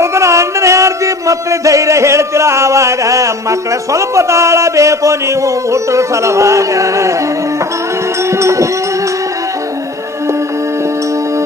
ಬರದನ ಅಣ್ಣನ ಹೇಳ್ತಿ ಮಕ್ಕಳಿಗೆ ಧೈರ್ಯ ಹೇಳ್ತೀರ ಆವಾಗ ಮಕ್ಕಳ ಸ್ವಲ್ಪ ತಾಳಬೇಕು ನೀವು ಊಟದ ಸಲುವಾಗ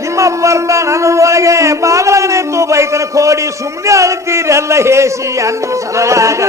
ನಿಮ್ಮ ಬರ್ತಾನ ನನ್ನೊಳಗೆ ಬಾಗಲ ನಿಂತು ಬೈತನ ಕೋಡಿ ಸುಮ್ಮನೆ ಅಳ್ತೀರೆಲ್ಲ ಹೇಸಿ ಅನ್ನ ಸಲುವಾಗ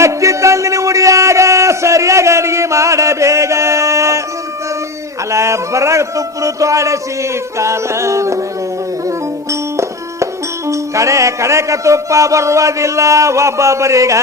ಅಕ್ಕಿ ತಂದಿನ ಉಡಿಯಾಗ ಸರಿಯಾಗಿ ಅಡಿಗೆ ಮಾಡಬೇಗ ಅಲ್ಲ ಬರ ತುಪ್ಪರು ತೋಡಿಸಿ ಕಡೆ ಕಡೆಕ ತುಪ್ಪ ಬರುವುದಿಲ್ಲ ಒಬ್ಬೊಬ್ಬರಿಗ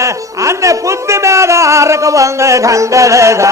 ಅನ್ನ ಕುದ್ದಿ ಮ್ಯಾಗ ಹಾರಕವಂಗ ಗಂಡದ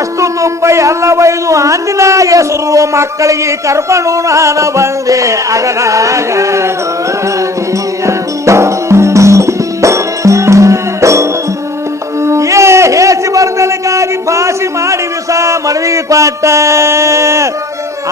ಅಷ್ಟು ತುಪ್ಪ ಎಲ್ಲ ಒಯ್ದು ಅಂದಿನಾಗೆ ಸುರುವ ಮಕ್ಕಳಿಗೆ ಕರ್ಕೊಂಡು ನಾನು ಬಂದೆ ಅಗದಾಗ ಹೇಸಿ ಬರ್ದಲಿಗಾಗಿ ಭಾಷೆ ಮಾಡಿ ವಿಷ ಮನವಿಗೆ ಕೊಟ್ಟ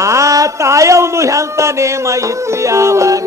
ಆ ತಾಯೊಂದು ಎಂತ ನೇಮ ಇತ್ರಿ ಆವಾಗ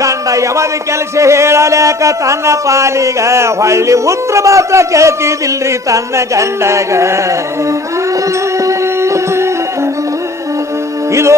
ಗಂಡ ಯಾವಾಗ ಕೆಲಸ ಹೇಳಲ್ಯಾಕ ತನ್ನ ಪಾಲಿಗ ಹೊಳ್ಳಿ ಉತ್ತರ ಮಾತ್ರ ಕೇಳ್ತಿದಿಲ್ರಿ ತನ್ನ ಗಂಡಗ ಇದು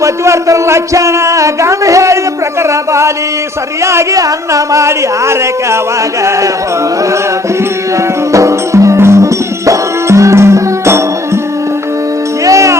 ಪತಿವರ್ತರ ಲಕ್ಷಣ ಗಂಡ ಹೇಳಿದ ಪ್ರಕಾರ ಬಾಲಿ ಸರಿಯಾಗಿ ಅನ್ನ ಮಾಡಿ ಆರೈಕೆ ಅವಾಗ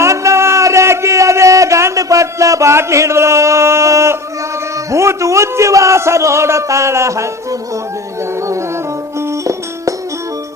ಅನ್ನ ಆರೈಕೆ ಅದೇ ಗಂಡ ಪಟ್ಲ ಬಾಟ್ಲಿ ಹಿಡಿದ್ರು ಬೂತ್ ಉಜ್ಜಿ ವಾಸ ನೋಡತಾಳ ಹಚ್ಚಿ ಹೋಗಿಗ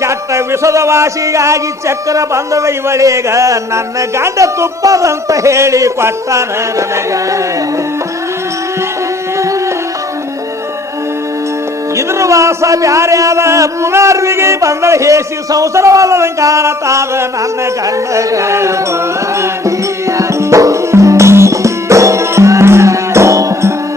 ಕೆಟ್ಟ ವಿಷದ ವಾಸಿಗಾಗಿ ಚಕ್ರ ಬಂದದ ಇವಳಿಗ ನನ್ನ ಗಂಡ ತುಪ್ಪದಂತ ಹೇಳಿ ಕೊಟ್ಟಾನ ನನಗ ಇದ್ರ ವಾಸ ಬ್ಯಾರೆ ಆದ ಪುನರ್ವಿಗೆ ಬಂದ ಹೇಸಿ ಸಂಸಾರವಾದ ಕಾಣತಾದ ನನ್ನ ಗಂಡಗ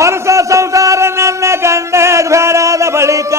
ಹೊರಸ ಸಂಸಾರ ನನ್ನ ಗಂಡ ಬೇಡಾದ ಬಳಿಕ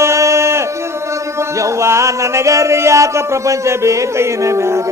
ಯವ್ವ ನನಗರಿ ಯಾಕ ಪ್ರಪಂಚ ಬೇಕೈನ ಮ್ಯಾಗ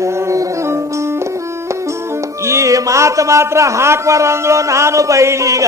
ಈ ಮಾತು ಮಾತ್ರ ಹಾಕ್ಬಾರಂದ್ಲು ನಾನು ಬೈಲಿಗ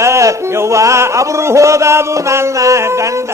ಯವ್ವ ಅವರು ಹೋಗಾದು ನನ್ನ ಗಂಡ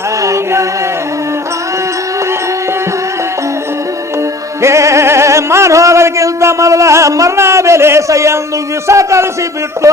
ಮಾರು ಹೋಗೋದಕ್ಕಿಂತ ಮೊದಲ ಮರಣ ಬೆಲೆ ಸೈಯಂದು ವಿಷ ಕಳಿಸಿ ಬಿಟ್ಟು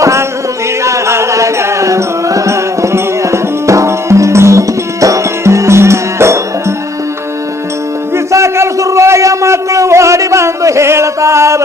ವಿಷ ಕಲಿಸುವಾಗ ಮಕ್ಕಳು ಓಡಿ ಬಂದು ಹೇಳ್ತಾರ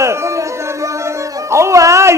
ಅವ್ವ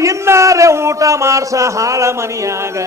ಇನ್ನಾರೆ ಊಟ ಮಾಡ್ಸ ಹಾಳ ಮನಿಯಾಗ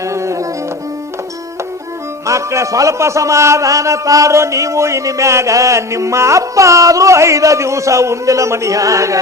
ಮಕ್ಕಳ ಸ್ವಲ್ಪ ಸಮಾಧಾನ ತಾರೋ ನೀವು ಇನ್ ಮ್ಯಾಗ ನಿಮ್ಮ ಅಪ್ಪ ಆದ್ರೂ 5 ದಿವಸ ಉಂಡಿಲ್ಲ ಮನಿಯಾಗ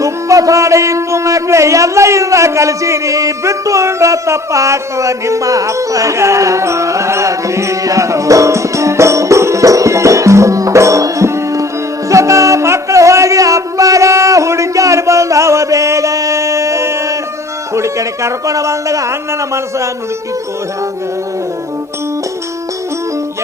ತುಪ್ಪ ಸಾಡೆ ಇತ್ತು ಮಕ್ಕಳ ಎಲ್ಲ ಇಲ್ಲ ಕಲಿಸೀನಿ ಬಿಟ್ಟು ಉಂಡ್ರ ತಪ್ಪ ಆಗ್ತದ ನಿಮ್ಮ ಅಪ್ಪಗ ಸದಾ ಮಕ್ಕಳು ಹೋಗಿ ಅಪ್ಪಗ ಹುಡುಕಾಡಿ ಬಂದವ ಬೇಗ ಹುಡುಕಡೆ ಕರ್ಕೊಂಡು ಬಂದಾಗ ಅಣ್ಣನ ಮನಸ್ಸ ನುಡುಕಿತ್ತು ಹ್ಯಾಂಗ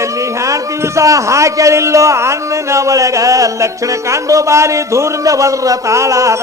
ಎಲ್ಲಿ ಹ್ಯಾಂಗ ದಿವಸ ಹಾಕ್ಯಾಳಿಲ್ಲೋ ಅಣ್ಣನ ಒಳಗ ಲಕ್ಷಣ ಕಂಡು ಬಾರಿ ದೂರಿಂದ ಬದ್ರ ತಾಳಾದ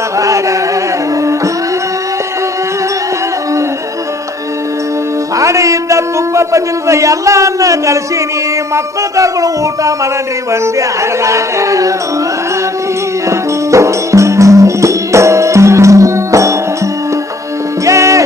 ಹಾಡೆಯಿಂದ ತುಪ್ಪ ಪದಿಲ್ದ ಎಲ್ಲ ಅನ್ನ ಕಳಿಸೀನಿ ಮಕ್ಕಳು ಕರ್ಕೊಂಡು ಊಟ ಮಾಡನ್ರಿ ಬಂದೆ ಆಗಲಾಗ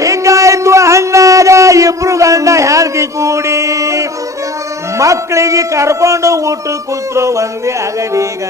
ಹಿಂಗಾಯ್ತು ಹಣ್ಣಾಗ ಇಬ್ರು ಗಂಡ ಹ್ಯಾಳ್ಗಿ ಕೂಡಿ ಮಕ್ಕಳಿಗೆ ಕರ್ಕೊಂಡು ಊಟ ಕೂತ್ರು ಒಂದೇ ಅಗಡೀಗ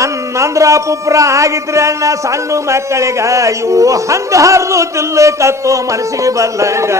ಅನ್ನಂದ್ರ ಪುಪ್ರ ಆಗಿದ್ರೆ ಅಣ್ಣ ಸಣ್ಣ ಮಕ್ಕಳಿಗ ಇವು ಹಂಗ ಹರಿದು ತಿಲ್ಲ ಕತ್ತು ಮನಸ್ಸಿಗೆ ಬಲ್ಲಂಗ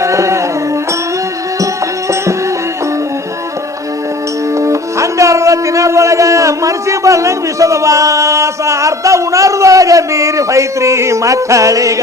ಹಂಗಾರ ತಿನ್ನೋದ್ರೊಳಗ ಮನಸ್ಸಿಗೆ ಬಲ್ಲಂಗ ವಿಷದ ವಾಸ ಅರ್ಧ ಉಣಾರ್ದೊಳಗ ಮೀರಿ ಹೋಯ್ತ್ರಿ ಮಕ್ಕಳಿಗ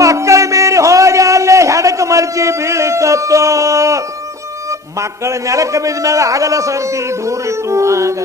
ಮಕ್ಕಳ ಮೀರಿ ಹೋಗಿ ಅಲ್ಲೇ ಹೆಡಕ ಮರ್ಚಿ ಬೀಳಿಕತ್ತೋ ಮಕ್ಕಳ ನೆಲಕ್ಕೆ ಬಿದ್ದ ಮೇಲೆ ಆಗಲ್ಲ ಸರ್ತಿ ದೂರಿಟ್ಟು ಆಗ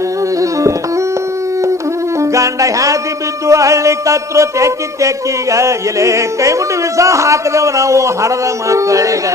ಗಂಡ ಹ್ಯಾತಿ ಬಿದ್ದು ಹಳ್ಳಿ ಕತ್ರು ತೆಕ್ಕಿ ತೆಕ್ಕೀಗ ಇಲೆ ಕೈ ಮುಟ್ಟಿ ವಿಷ ಹಾಕದೆವು ನಾವು ಹಡದ ಮಕ್ಕಳಿಗ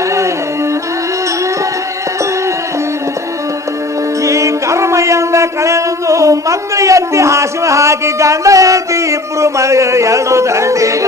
ಈ ಕರ್ಮ ಎಂದ ಕಳೆದು ಮಕ್ಕಳಿಗೆ ಎತ್ತಿ ಹಾಸಿವ ಹಾಕಿ ಗಂಡ ಎತ್ತಿ ಇಬ್ರು ಮನೆಗಳು ಎರಡು ದಂಡಿಗ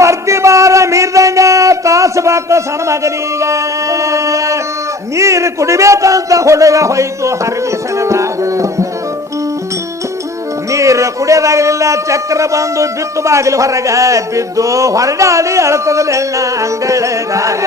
ಬರ್ತಿ ಬಾರ ಮೀರ್ದಂಗ ತಾಸು ಬಾಕ ಸಣ್ಣ ಮಗನೀಗ ನೀರು ಕುಡಿಬೇಕಂತ ಹುಡುಗ ಹೋಯ್ತು ಹರವಿಸನದಾಗ ನೀರು ಕುಡಿಯೋದಾಗಲಿಲ್ಲ ಚಕ್ರ ಬಂದು ಬಿತ್ತು ಬಾಗಿಲು ಹೊರಗ ಬಿದ್ದು ಹೊರಡಾಡಿ ಅಳತದಲ್ಲ ಅಂಗಳದಾಗ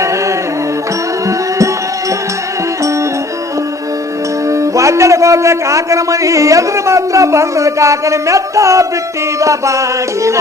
ಒದ್ದಡಗೋದ ಕಾಕನ ಮನಿ ಎದುರು ಮಾತ್ರ ಬಂದ ಕಾಕನ ಮೆತ್ತ ಬಿಟ್ಟಿದ ಬಾಗಿಲ